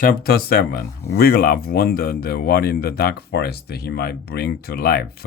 Chapter 7. Wiglaf wondered what in the dark forest he might bring to life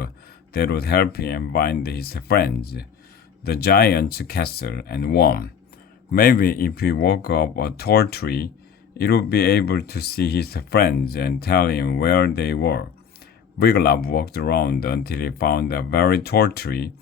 that would help him find his friends, the giant's castle, and worm. Maybe if he walked up a tall tree, it would be able to see his friends and tell him where they were. Wiglaf walked around until he found a very tall tree.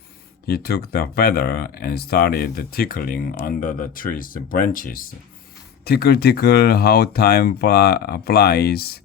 He took the feather and started tickling under the tree's branches. Tickle, tickle, how time flies,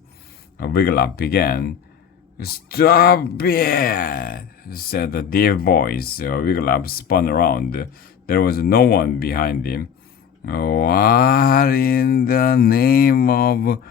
Wiglaf began. Stop it, said a deep voice. Wiglaf spun around. There was no one behind him. What in the name of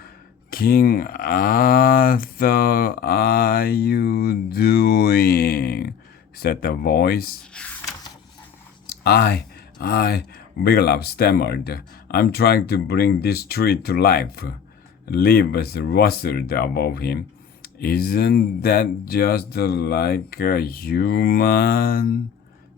King Arthur are you doing? Said the voice. Wiglaf stammered. I'm trying to bring this tree to life. Leaves rustled above him. Isn't that just like a human?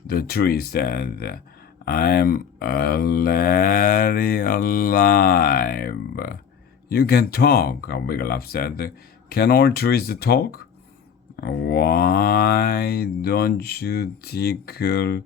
The tree said. I'm already alive. You can talk, Wiglaf said. Can all trees talk? Why don't you tickle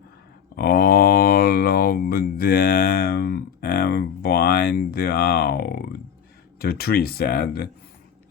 all of them and find out? The tree said.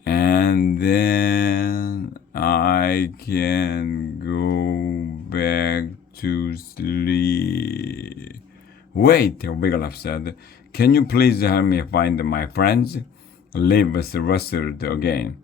And then I can go back to sleep. Wait, Wiglaf said. Can you please help me find my friends? Leaves rustled again.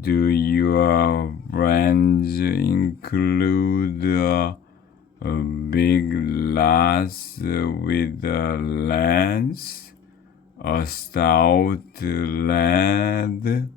Do your friends include a big lass with a lance? A stout lad?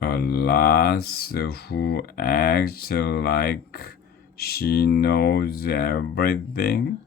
A lass who acts like she knows everything?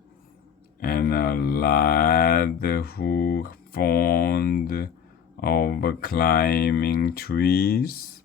And a lad who fond of climbing trees?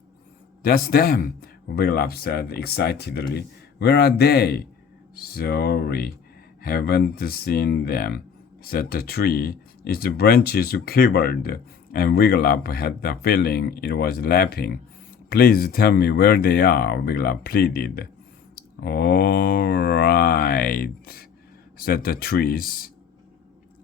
That's them, Wiglaf said excitedly. Where are they? Sorry, haven't seen them, said the tree. Its branches quivered, and Wiglaf had the feeling it was laughing. Please tell me where they are, Wiglaf pleaded. All right, said the trees.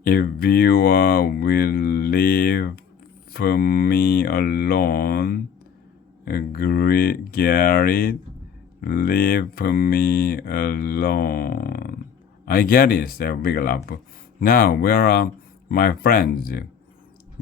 If you will leave me alone, Garrett, leave me alone. I get it, said Wiglaf. Now, where are my friends?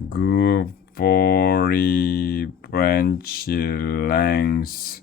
Good 40 branch lengths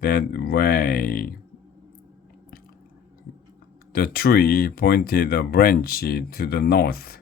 that way. The tree pointed a branch to the north.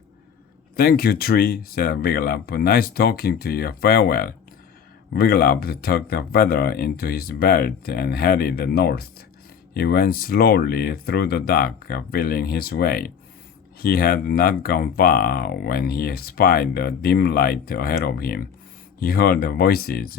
Thank you, tree, said Wiglaf. Nice talking to you. Farewell. Wiglaf tucked the feather into his belt and headed north. He went slowly through the dark, feeling his way. He had not gone far when he spied a dim light ahead of him. He heard voices.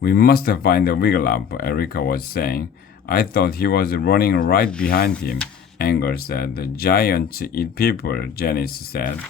We must find Wiglaf, Erica was saying. I thought he was running right behind him, Anger said. The giants eat people, Janice said.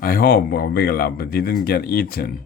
I hope Wiglaf didn't get eaten,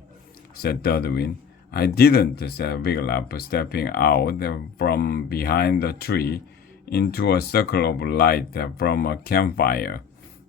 said Dudwin. I didn't, said Wiglaf, stepping out from behind the tree into a circle of light from a campfire.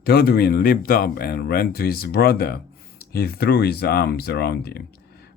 Dudwin leaped up and ran to his brother. He threw his arms around him.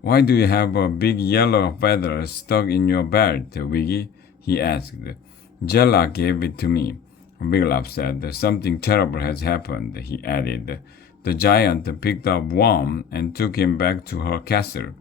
Why do you have a big yellow feather stuck in your belt, Wiggy? He asked. Jella gave it to me, Wiglaf said. Something terrible has happened, he added. The giant picked up Worm and took him back to her castle.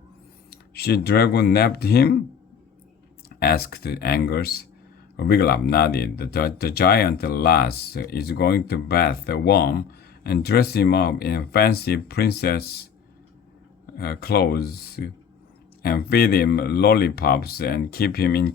She dragon-napped him? Asked Angus. Wiglaf nodded. The giant lass is going to bath the Worm and dress him up in fancy princess clothes and feed him lollipops and keep him in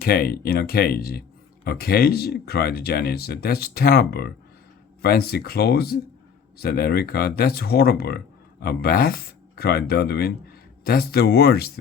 a cage. A cage? Cried Janice. That's terrible. Fancy clothes? Said Erica. That's horrible. A bath? Cried Dudwin. That's the worst.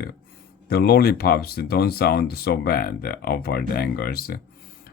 The lollipops don't sound so bad, offered Angus.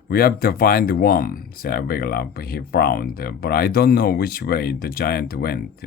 We have to find the Worm, said Wiglaf. He frowned, but I don't know which way the giant went.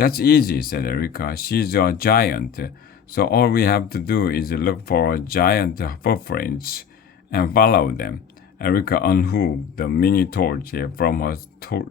That's easy, said Erica. She's a giant, so all we have to do is look for a giant footprints and follow them. Erica unhooked the mini torch from her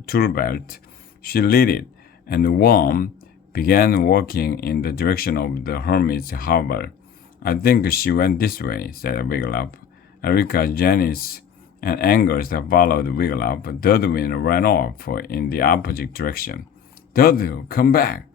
tool belt. She lit it, and Worm began walking in the direction of the hermit's hovel. I think she went this way, said Wigglytuff. Erica, Janice, and Angus followed Wigglytuff. Dudwin ran off in the opposite direction. Dudu, come back,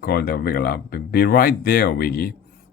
called Wigglytuff. Be right there, Wiggy.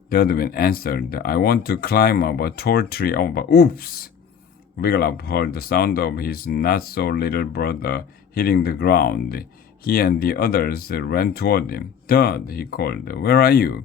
Dudwin answered. I want to climb up a tall tree over. Oops! Wigglytuff heard the sound of his not-so-little brother hitting the ground. He and the others ran toward him. Dud, he called. Where are you?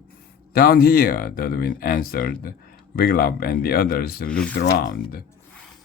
Down here, Dudwin answered. Wigglytuff and the others looked around.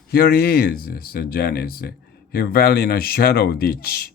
Here he is, said Janice. He fell in a shadow ditch.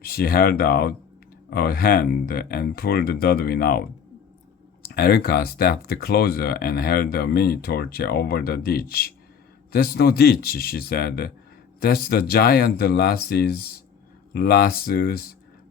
She held out a hand and pulled Dudwin out. Erica stepped closer and held the mini torch over the ditch. That's no ditch, she said. That's the giant lass's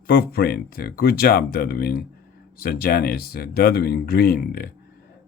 footprint. Good job, Dudwin, said Janice. Dudwin grinned.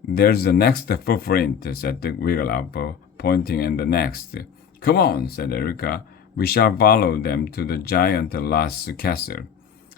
There's the next footprint, said Wigglytuff, pointing in the next. Come on, said Erica. We shall follow them to the giant lass castle.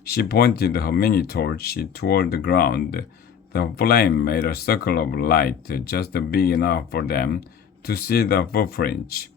She pointed her mini torch toward the ground. The flame made a circle of light just big enough for them to see the footprints.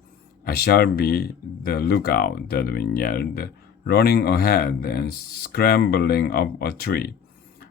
I shall be the lookout, Dudwin yelled, running ahead and scrambling up a tree.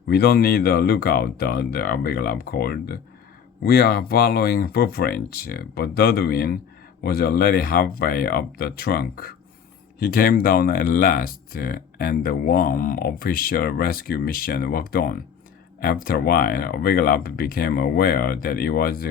We don't need a lookout, Dud, Wigglytuff called. We are following footprints, but Dudwin was already halfway up the trunk. He came down at last, and the Worm official rescue mission walked on. After a while, Wigglytuff became aware that it was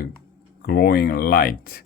growing light.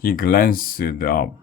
He glanced up.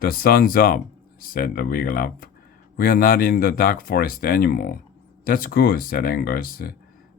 The sun's up, said Wigglytuff. We are not in the dark forest anymore. That's good, said Angus.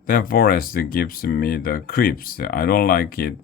That forest gives me the creeps. I don't like it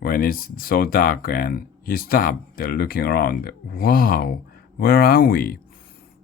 when it's so dark. And he stopped, looking around. Wow, where are we?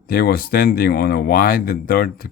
They were standing on a wide dirt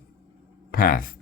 path,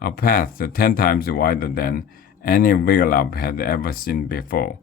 a path 10 times wider than any Wigglytuff had ever seen before.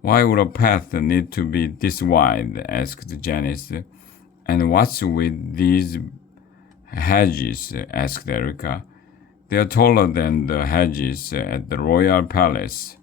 Why would a path need to be this wide? Asked Janice. And what's with these hedges? Asked Erica. They are taller than the hedges at the royal palace.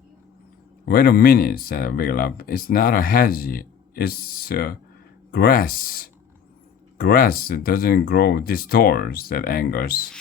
Wait a minute, said Wigglytuff. It's not a hedge. It's grass. Grass doesn't grow this tall, said Angus.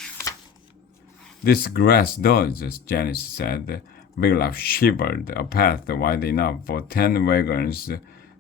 This grass does, Janice said. Wigglytuff shivered. A path wide enough for 10 wagons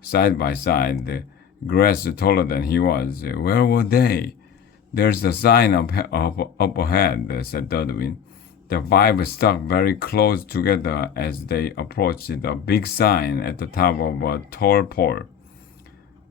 side by side. Grass taller than he was. Where were they? There's a sign up ahead, said Dudwin. The five stuck very close together as they approached the big sign at the top of a tall pole.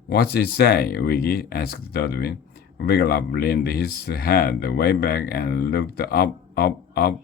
What's it say, Wiggy? Asked Dudwin. Wigglytuff leaned his head way back and looked up.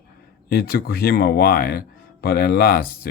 It took him a while, but at last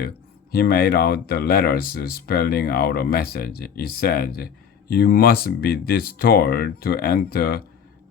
he made out the letters spelling out a message. It said, You must be this tall to enter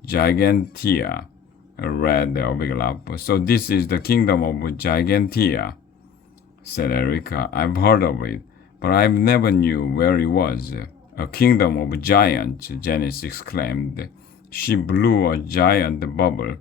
Gigantea, read Wigglytuff. So this is the kingdom of Gigantea, said Erica. I've heard of it, but I never knew where it was. A kingdom of giants, Janice exclaimed. She blew a giant bubble.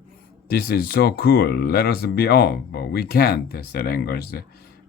This is so cool. Let us be off. We can't, said Angus.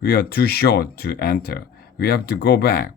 We are too short to enter. We have to go back.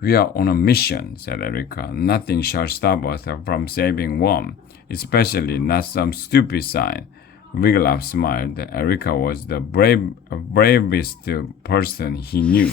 We are on a mission, said Erica. Nothing shall stop us from saving Worm, especially not some stupid sign. Wigglytuff smiled. Erica was the bravest person he knew.